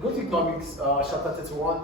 Go to economics, chapter 31,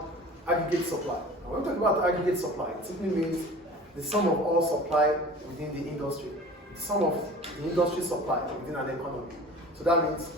aggregate supply. And when we talk about aggregate supply, it simply means the sum of all supply within the industry, the sum of the industry supply within an economy. So that means,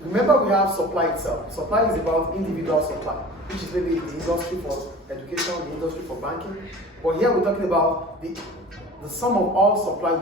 remember we have supply itself. Supply is about individual supply, which is maybe the industry for education, the industry for banking. But here we're talking about the sum of all supply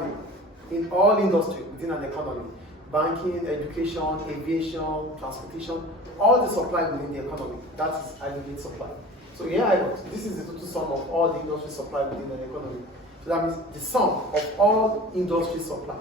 in all industry within an economy. Banking, education, aviation, transportation, all the supply within the economy. That is aggregate supply. So here I got, this is the total sum of all the industry supply within an economy. So that means the sum of all industry supply.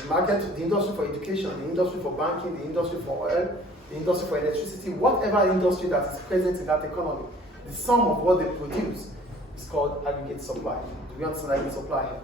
The market, the industry for education, the industry for banking, the industry for oil, the industry for electricity, whatever industry that is present in that economy, the sum of what they produce is called aggregate supply. Do we understand aggregate supply here?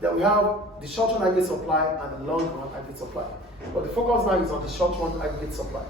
Then we have the short-run aggregate supply and the long-run aggregate supply. But the focus now is on the short-run aggregate supply.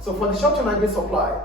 So for the short-run aggregate supply,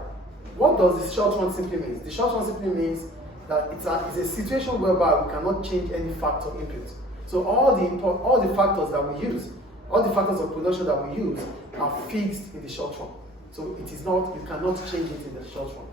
what does the short-run simply mean? The short-run simply means that it's a situation whereby we cannot change any factor input. So all the factors that we use, all the factors of production that we use are fixed in the short run. So it is not, you cannot change it in the short run.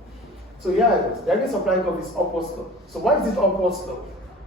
So here it is. The aggregate supply curve is upward slope. So why is it upward slope?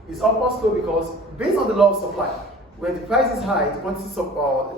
It's upward slope because based on the law of supply, when the price is high, the quantity supply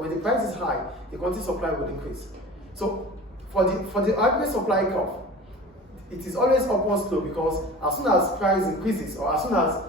will increase. So for the aggregate supply curve, it is always upward slope because as soon as price increases or as soon as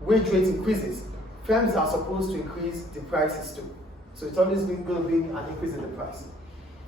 wage rate increases, firms are supposed to increase the prices too. So it's always going to be an increase in the price.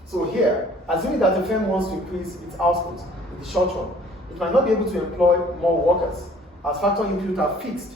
So here, assuming that the firm wants to increase its output in the short run, it might not be able to employ more workers as factor inputs are fixed.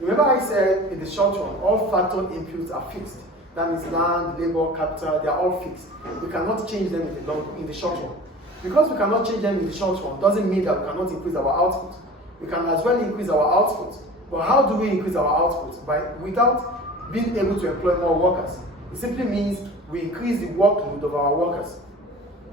Remember I said in the short run, all factor inputs are fixed. That means land, labor, capital, they are all fixed. We cannot change them in the short run. Because we cannot change them in the short run doesn't mean that we cannot increase our output. We can as well increase our output. But how do we increase our output? Without being able to employ more workers. It simply means we increase the workload of our workers.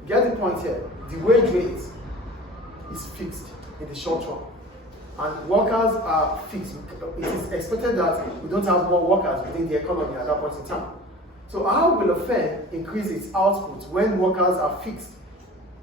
Get the point here. The wage rate is fixed in the short run. And workers are fixed. It is expected that we don't have more workers within the economy at that point in time. So how will a firm increase its output when workers are fixed?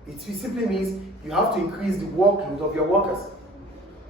It simply means you have to increase the workload of your workers.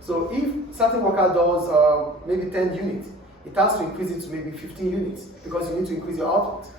So if certain worker does maybe 10 units, it has to increase it to maybe 15 units because you need to increase your output.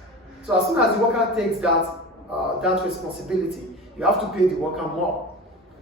So as soon as the worker takes that responsibility, you have to pay the worker more.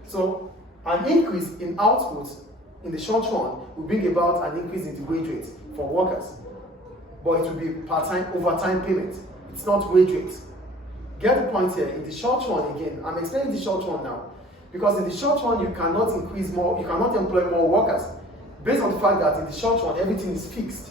So an increase in output in the short run will bring about an increase in the wage rate for workers. But it will be part-time, overtime payment. It's not wage rate. Get the point here. In the short run, again, I'm explaining the short run now. Because in the short run, you cannot increase more, you cannot employ more workers. Based on the fact that in the short run, everything is fixed.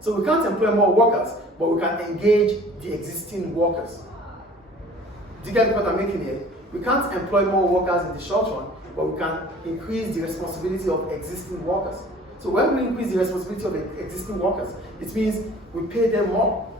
So we can't employ more workers, but we can engage the existing workers. Do you get the point I'm making here? We can't employ more workers in the short run, but we can increase the responsibility of existing workers. So when we increase the responsibility of existing workers, it means we pay them more.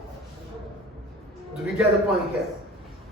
Do we get the point here?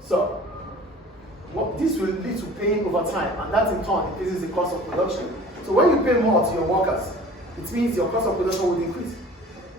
So, this will lead to paying over time, and that in turn increases the cost of production. So when you pay more to your workers, it means your cost of production will increase.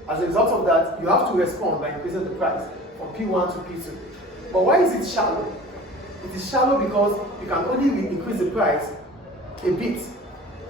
As a result of that, you have to respond by increasing the price from P1 to P2. But why is it shallow? It is shallow because you can only increase the price a bit,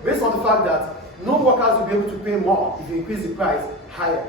based on the fact that no workers will be able to pay more if you increase the price higher.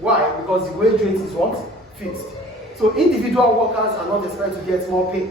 Why? Because the wage rate is what? Fixed. So individual workers are not expected to get more pay,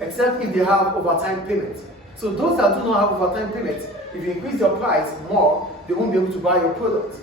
except if they have overtime payment. So those that do not have overtime payment, if you increase your price more, they won't be able to buy your product.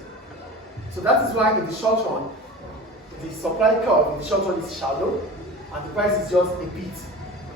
So that is why in the short run, the supply curve in the short run is shallow, and the price is just a bit,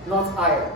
not higher.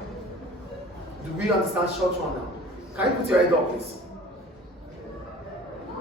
Do we understand short run now? Can you put your head up, please?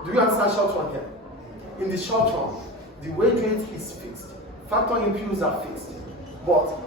Do we understand short run here? In the short run, the wage rate is fixed. Factor inputs are fixed. But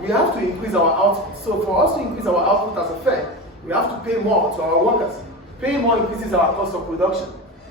we have to increase our output. So for us to increase our output as a firm, we have to pay more to our workers. Paying more increases our cost of production.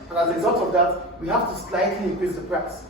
And as a result of that, we have to slightly increase the price.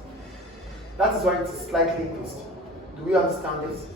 That is why it is slightly increased. Do we understand this?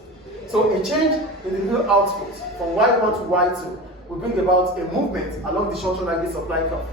So a change in the real output from Y1 to Y2 will bring about a movement along the short-run aggregate supply curve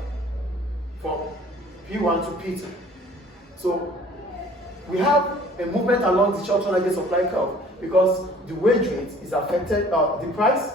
from P1 to P2. So we have a movement along the short-run aggregate supply curve because the wage rate is affected, the price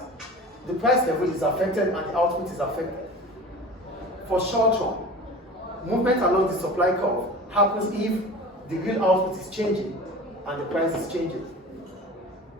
level is affected and the output is affected. For short run, movement along the supply curve happens if the real output is changing and the price is changing.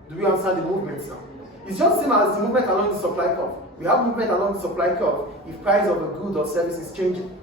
Do we understand the movements now? It's just the same as the movement along the supply curve. We have movement along the supply curve if price of a good or service is changing.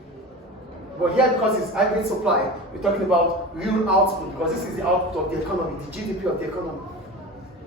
But here, because it's aggregate supply, we're talking about real output because this is the output of the economy, the GDP of the economy.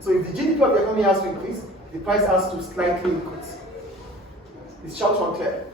So if the GDP of the economy has to increase, the price has to slightly increase. It's short run clear.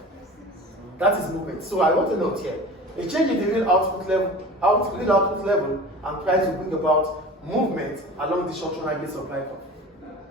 That is movement. So I want to note here, a change in the real output level and price will bring about movement along the short-run aggregate supply curve.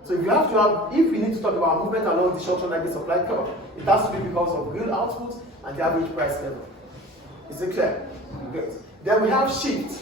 So if we need to talk about movement along the short-run aggregate supply curve, it has to be because of real output and the average price level. Is it clear? Great. Then we have shift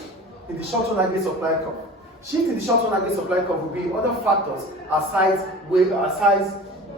in the short-run aggregate supply curve. Shift in the short-run aggregate supply curve will be other factors aside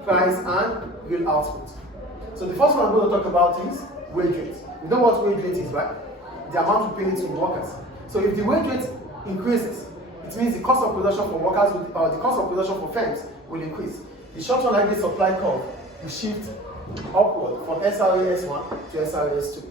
price and real output. So the first one I'm going to talk about is wage rate. We know what wage rate is, right? The amount we pay to workers. So if the wage rate increases, it means the cost of production for workers, the cost of production for firms will increase. The short-run aggregate supply curve will shift upward from SRAS1 to SRAS2.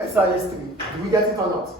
SRAS3, do we get it or not?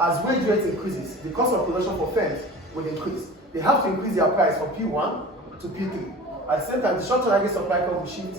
As wage rate increases, the cost of production for firms will increase. They have to increase their price from P1 to P3. At the same time, the short-run aggregate supply curve will shift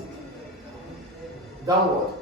downward.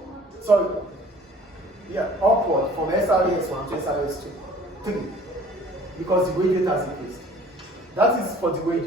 Upward from SRAS1 to SRAS3, because the wage rate has increased. That is for the wage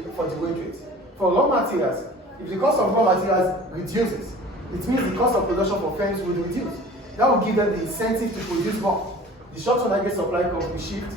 rate. For raw materials, if the cost of raw materials reduces, it means the cost of production for firms will reduce. That will give them the incentive to produce more. The short-run aggregate supply curve will shift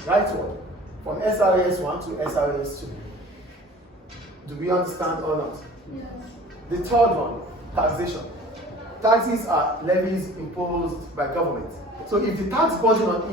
rightward from SRAS1 to SRAS2. Do we understand or not? Yes. The third one, taxation. Taxes are levies imposed by government. So if the tax burden on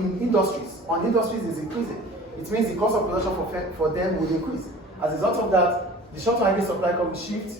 industries is increasing, it means the cost of production for them will increase. As a result of that, the short-run aggregate supply curve will shift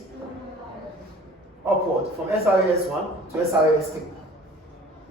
upward from SRAS1 to SRAS3.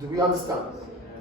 Do we understand?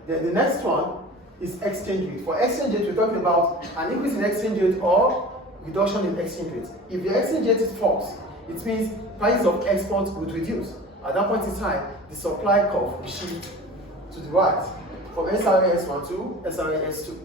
Then the next one is exchange rate. For exchange rate, we're talking about an increase in exchange rate or reduction in exchange rate. If the exchange rate falls, it means prices of exports would reduce. At that point in time, the supply curve will shift to the right from SRAS1 to SRAS2.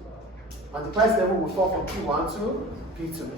And the price level will fall from P1 to P2.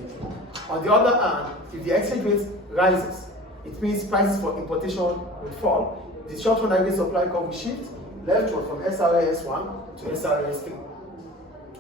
On the other hand, if the exchange rate rises, it means prices for importation will fall. The short-run aggregate supply curve will shift leftward from SRAS1 to SRAS3.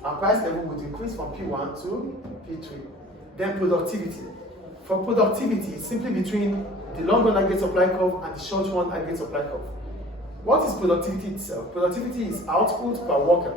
And price level would increase from P1 to P3. Then productivity. For productivity, it's simply between the long-run aggregate supply curve and the short-run aggregate supply curve. What is productivity itself? Productivity is output per worker.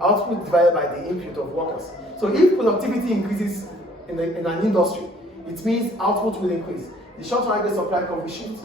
Output divided by the input of workers. So if productivity increases in an industry, it means output will increase. The short-run aggregate supply curve will shift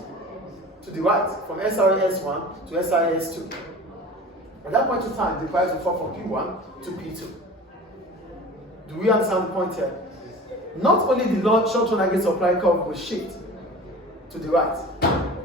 to the right from SRAS1 to SRAS2. At that point in time, the price will fall from P1 to P2. Do we understand the point here? Not only the short-run aggregate supply curve will shift to the right,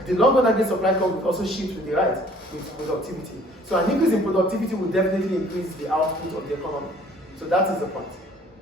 the long-run aggregate supply curve will also shift to the right with productivity. So an increase in productivity will definitely increase the output of the economy. So that is the point.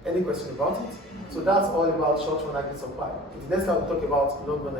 Any question about it? So that's all about short-run aggregate supply. In the next time, we'll talk about long-run